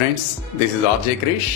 Friends, this is RJ Krish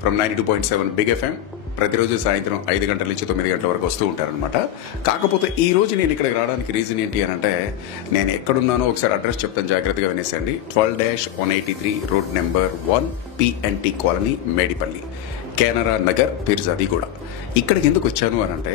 from 92.7 big FM. ప్రతిరోజు సాయంత్రం 5 గంటల నుంచి 9 గంటల వరకు వస్తూ ఉంటారనమాట. కాకపోతే ఈ రోజు నేను ఇక్కడికి రావడానికి రీజన్ ఏంటి అని అంటే, నేను ఎక్కడున్నానో ఒకసారి అడ్రస్ చెప్తాను, జాగ్రత్తగా వినేసండి. 12-183 road number 1 PNT colony, Medipalli, Canara Nagar, Peerzadiguda. ఇక్కడికి ఎందుకు వచ్చాను అని అంటే,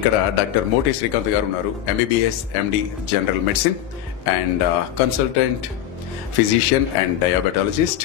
ఇక్కడ డాక్టర్ మోటే శ్రీకాంత్ గారు ఉన్నారు. MBBS MD general medicine and consultant physician and diabetologist.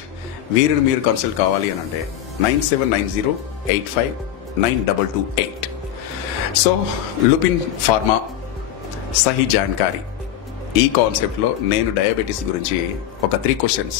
వీరిని మీరు కన్సల్ట్ కావాలి అని అంటే 9790859228. సో లుపిన్ ఫార్మా సహీ జాన్కారీ, ఈ కాన్సెప్ట్ లో నేను డయాబెటీస్ గురించి ఒక 3 క్వశ్చన్స్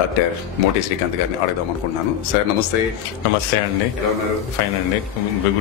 డాక్టర్ మోటే శ్రీకాంత్ గారిని అడుగుదాం అనుకుంటున్నాను. సార్ నమస్తే. నమస్తే అండి. ఎలా ఉన్నారు? ఫైన్ అండి,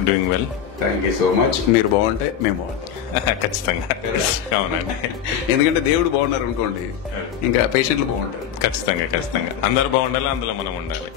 doing well. Thank you so much. మీరు బాగుంటే మేము బాగుంటాం. ఖచ్చితంగా. అవునండి, ఎందుకంటే దేవుడు బాగున్నారు అనుకోండి, ఇంకా పేషెంట్లు బాగుంటారు. ఖచ్చితంగా ఖచ్చితంగా అందరు బాగుండాలి, అందులో మనం ఉండాలి.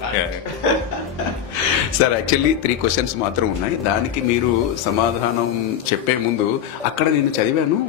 సార్, యాక్చువల్లీ 3 క్వశ్చన్స్ మాత్రం ఉన్నాయి. దానికి మీరు సమాధానం చెప్పే ముందు, అక్కడ నేను చదివాను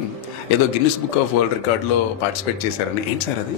ఏదో Guinness book of world record లో పార్టిసిపేట్ చేశారని. ఏంటి సార్ అది?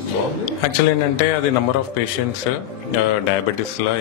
యాక్చువల్లీ ఏంటంటే, అది నెంబర్ ఆఫ్ పేషెంట్స్ డయాబెటీస్ లో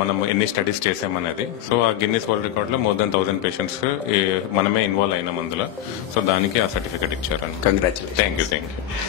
మనం ఎన్ని స్టడీస్ చేసామనేది. సో ఆ గిన్నిస్ వరల్డ్ రికార్డ్ లో మోర్ దెన్ 1000 పేషెంట్స్ మనమే ఇన్వాల్వ్ అయినాం అందులో. సో దానికి ఆ సర్టిఫికేట్ ఇచ్చారండి. కంగ్రాచులేషన్. Thank you.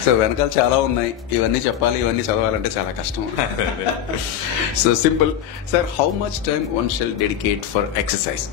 సో వెనకాల చాలా ఉన్నాయి, ఇవన్నీ చెప్పాలి, ఇవన్నీ చదవాలంటే చాలా కష్టం. So simple sir, how much time one shall dedicate for exercise?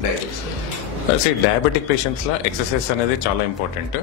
Diabetic patients లో ఎక్సర్సైజ్ అనేది చాలా important.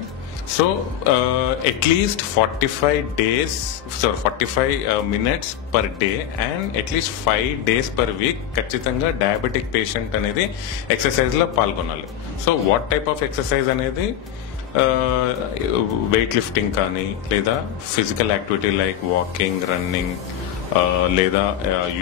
So at least 45 minutes per day and at least 5 days per week ఖచ్చితంగా డయాబెటిక్ పేషెంట్ అనేది ఎక్సర్సైజ్ లో పాల్గొనాలి. So what type of exercise అనేది, weight lifting కానీ, లేదా physical activity like walking, running, లేదా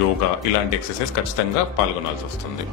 యోగా, ఇలాంటి ఎక్సర్సైజ్ ఖచ్చితంగా పాల్గొనాల్సి వస్తుంది.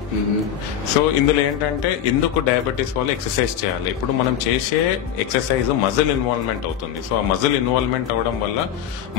సో ఇందులో ఏంటంటే, ఎందుకు డయాబెటీస్ వాళ్ళు ఎక్సర్సైజ్ చేయాలి? ఇప్పుడు మనం చేసే ఎక్సర్సైజ్ మజిల్ ఇన్వాల్వ్మెంట్ అవుతుంది. సో ఆ మజిల్ ఇన్వాల్వ్మెంట్ అవడం వల్ల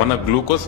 మన గ్లూకోజ్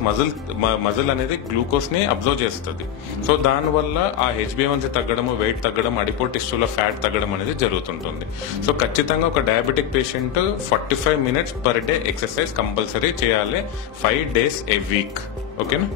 మజిల్ అనేది గ్లూకోజ్ ని అబ్జర్వ్ చేస్తుంది. సో దానివల్ల ఆ HbA1c తగ్గడం, వెయిట్ తగ్గడం, అడిపో టిష్యూలో ఫ్యాట్ తగ్గడం అనేది జరుగుతుంటుంది. సో ఖచ్చితంగా ఒక diabetic patient 45 minutes per day exercise compulsory చేయాలి, 5 days a week. ఓకేనా?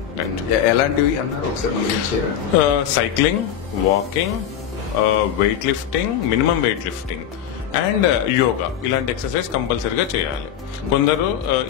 ఎలాంటివి అన్నారు ఒకసారి? Cycling, walking, weight lifting, minimum weight lifting and yoga, ఇలాంటి ఎక్సర్సైజ్ కంపల్సరీగా చేయాలి. కొందరు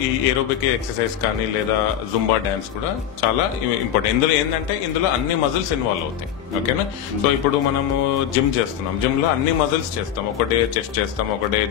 ఈ ఏరోబిక్ ఎక్సర్సైజ్ కానీ, లేదా జుంబా డాన్స్ కూడా చాలా ఇంపార్టెంట్. ఇందులో ఏంటంటే, ఇందులో అన్ని మజిల్స్ ఇన్వాల్వ్ అవుతాయి. ఓకేనా? సో ఇప్పుడు మనము జిమ్ చేస్తున్నాం, జిమ్ లో అన్ని మజిల్స్ చేస్తాం. ఒకటే చెస్ట్ చేస్తాం, ఒకటే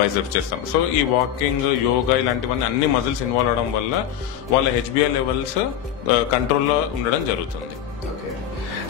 బైసెప్స్ చేస్తాం. సో ఈ వాకింగ్, యోగా, ఇలాంటివన్నీ అన్ని మజిల్స్ ఇన్వాల్వ్ అవడం వల్ల వాళ్ళ HbA లెవెల్స్ కంట్రోల్లో ఉండడం జరుగుతుంది.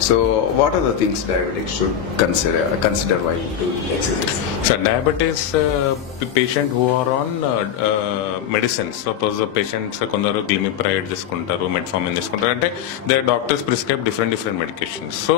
So what are the things diabetics should consider while doing exercise? So diabetes patient who are on medicines, suppose patients కొందరు గ్లిమిప్రైడ్ తీసుకుంటారు, మెట్ఫార్మిన్ తీసుకుంటారు, అంటే their doctors prescribe different medications. So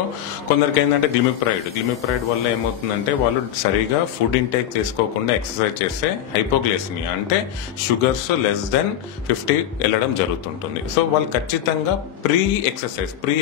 కొందరికి ఏంటంటే గ్లిమిప్రైడ్ వల్ల ఏమవుతుందంటే, వాళ్ళు సరిగా ఫుడ్ ఇంటేక్ తీసుకోకుండా ఎక్సర్సైజ్ చేస్తే హైపోగ్లైసిమియా, అంటే షుగర్స్ లెస్ దెన్ 50 వెళ్ళడం జరుగుతుంటుంది. సో వాళ్ళు ఖచ్చితంగా ప్రీ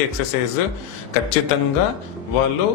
ఎక్సర్సైజ్ ఖచ్చితంగా వాళ్ళు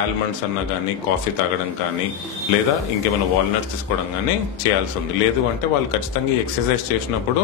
ఆల్మండ్స్ అన్నా కానీ, కాఫీ తాగడం కానీ, లేదా ఇంకేమైనా వాల్నట్స్ తీసుకోవడం కానీ చేయాల్సి ఉంది. లేదు అంటే వాళ్ళు ఖచ్చితంగా ఎక్సర్సైజ్ చేసినప్పుడు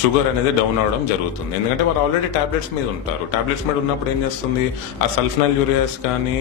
షుగర్ అనేది డౌన్ అవడం జరుగుతుంది. ఎందుకంటే వాళ్ళు ఆల్రెడీ టాబ్లెట్స్ మీద ఉంటారు. టాబ్లెట్స్ మీద ఉన్నప్పుడు ఏం చేస్తుంది, ఆ సల్ఫనల్ యూరియాస్ కానీ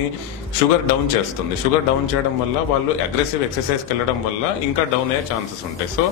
షుగర్ డౌన్ చేస్తుంది. షుగర్ డౌన్ చేయడం వల్ల వాళ్ళు అగ్రెసివ్ ఎక్సర్సైజ్కి వెళ్ళడం వల్ల ఇంకా డౌన్ అయ్యే ఛాన్సెస్ ఉంటాయి. సో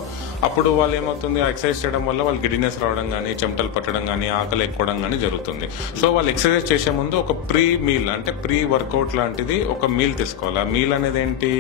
అప్పుడు వాళ్ళు ఏమవుతుంది, ఆ ఎక్సర్సైజ్ చేయడం వల్ల వాళ్ళు గిడినెస్ రావడం కానీ, చెమటలు పట్టడం కానీ, ఆకలి ఎక్కువడం కానీ జరుగుతుంది. సో వాళ్ళు ఎక్సర్సైజ్ చేసే ముందు ఒక ప్రీ మీల్, అంటే ప్రీ వర్కౌట్ లాంటిది ఒక మీల్ తీసుకోవాలి. ఆ మీల్ అనేది ఏంటి,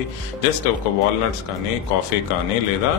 జస్ట్ ఒక వాల్నట్స్ కానీ, కాఫీ కానీ, లేదా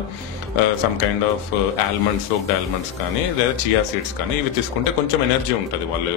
some kind of almonds, soaked almonds కానీ, లేదా చియా సీడ్స్ కానీ, ఇవి తీసుకుంటే కొంచెం ఎనర్జీ ఉంటుంది వాళ్ళు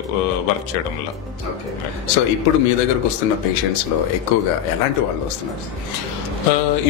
వర్క్ చేయడంలో. సో ఇప్పుడు మీ దగ్గరకు వస్తున్న పేషెంట్స్ లో ఎక్కువగా ఎలాంటి వాళ్ళు వస్తున్నారు?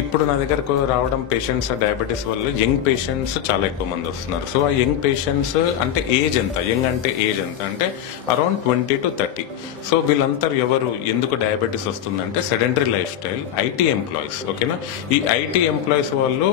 ఇప్పుడు నా దగ్గరకు రావడం పేషెంట్స్ డయాబెటీస్ వల్ల యంగ్ పేషెంట్స్ చాలా ఎక్కువ మంది వస్తున్నారు. సో ఆ యంగ్ పేషెంట్స్ అంటే ఏజ్ ఎంత, యంగ్ అంటే ఏజ్ ఎంత అంటే అరౌండ్ 20 to 30. సో వీళ్ళంతా ఎవరు, ఎందుకు డయాబెటీస్ వస్తుందంటే, sedentary life style, IT employees. ఓకేనా? ఈ IT ఎంప్లాయీస్ వాళ్ళు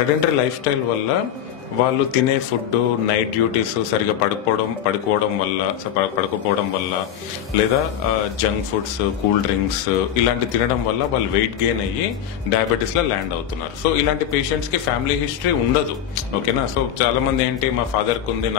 సెడెంటరీ లైఫ్ స్టైల్ వల్ల వాళ్ళు తినే ఫుడ్, నైట్ డ్యూటీస్, సరిగా పడుకోవడం వల్ల లేదా జంక్ ఫుడ్స్, కూల్ డ్రింక్స్ ఇలాంటి తినడం వల్ల వాళ్ళు వెయిట్ గెయిన్ అయ్యి డయాబెటీస్ లో ల్యాండ్ అవుతున్నారు. సో ఇలాంటి పేషెంట్స్ కి ఫ్యామిలీ హిస్టరీ ఉండదు. ఓకేనా. సో చాలా మంది ఏంటి, మా ఫాదర్ కు ఉంది,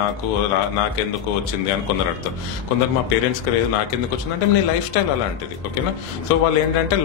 నాకెందుకు వచ్చింది అని కొందరు అడుగుతారు. కొందరు మా పేరెంట్స్ కి లేదు, నాకెందుకు వచ్చింది అంటే నీ లైఫ్ స్టైల్ అలాంటిది. ఓకేనా. సో వాళ్ళు ఏంటంటే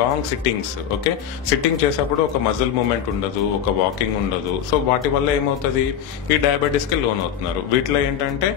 లాంగ్ సిట్టింగ్స్, ఓకే, సిట్టింగ్ చేసేప్పుడు ఒక మజిల్ మూవ్మెంట్ ఉండదు, ఒక వాకింగ్ ఉండదు. సో వాటి వల్ల ఏమవుతుంది, ఈ డయాబెటీస్ కి లోన్ అవుతున్నారు. వీటిలో ఏంటంటే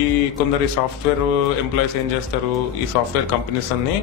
ఈ కొందరు సాఫ్ట్వేర్ ఎంప్లాయీస్ ఏం చేస్తారు, ఈ సాఫ్ట్వేర్ కంపెనీస్ అన్ని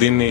దీన్ని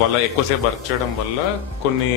వాళ్ళ ఎక్కువసేపు వర్క్ చేయడం వల్ల కొన్ని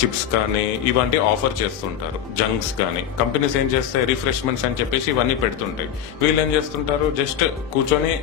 చిప్స్ కానీ ఇవంటి ఆఫర్ చేస్తుంటారు, జంక్స్ కానీ. కంపెనీస్ ఏం చేస్తాయి, రిఫ్రెష్మెంట్స్ అని చెప్పేసి ఇవన్నీ పెడుతుంటాయి. వీళ్ళు ఏం చేస్తుంటారు, జస్ట్ కూర్చొని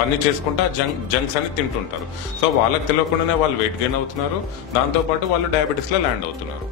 పని చేసుకుంటా జంక్స్ అని తింటుంటారు. సో వాళ్ళకి తెలియకుండానే వాళ్ళు వెయిట్ గెయిన్ అవుతున్నారు, దాంతో పాటు వాళ్ళు డయాబెటీస్ లో ల్యాండ్ అవుతున్నారు.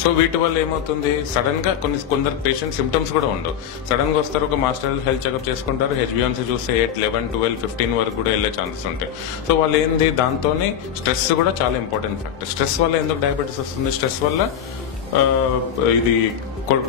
సో వీటి వల్ల ఏమవుతుంది, సడన్ గా కొందరు పేషెంట్ సిమ్టమ్స్ కూడా ఉండవు. సడన్ గా వస్తారు, ఒక మాస్టర్ హెల్త్ చెకప్ చేసుకుంటారు, HbA1c చూస్తే 8, 11, 12, 15 వరకు కూడా వెళ్లే ఛాన్సెస్ ఉంటాయి. సో వాళ్ళు ఏంది, దాంతోనే స్ట్రెస్ కూడా చాలా ఇంపార్టెంట్ ఫ్యాక్టర్. స్ట్రెస్ వల్ల ఎందుకు డయాబెటీస్ వస్తుంది, స్ట్రెస్ వల్ల ఇది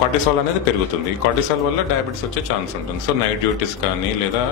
కార్టిసాల్ అనేది పెరుగుతుంది. కార్టిసాల్ వల్ల డయాబెటీస్ వచ్చే ఛాన్స్ ఉంటుంది. సో నైట్ డ్యూటీస్ కానీ లేదా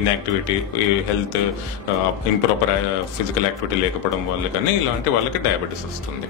inactivity, health improper physical activity లేకపోవడం వల్ల కానీ ఇలాంటి వాళ్ళకి డయాబెటీస్ వస్తుంది.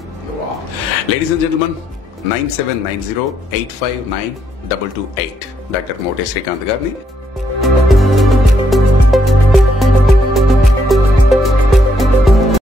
Ladies and gentlemen, 9790859228 doctor Mote Srikanth గారిని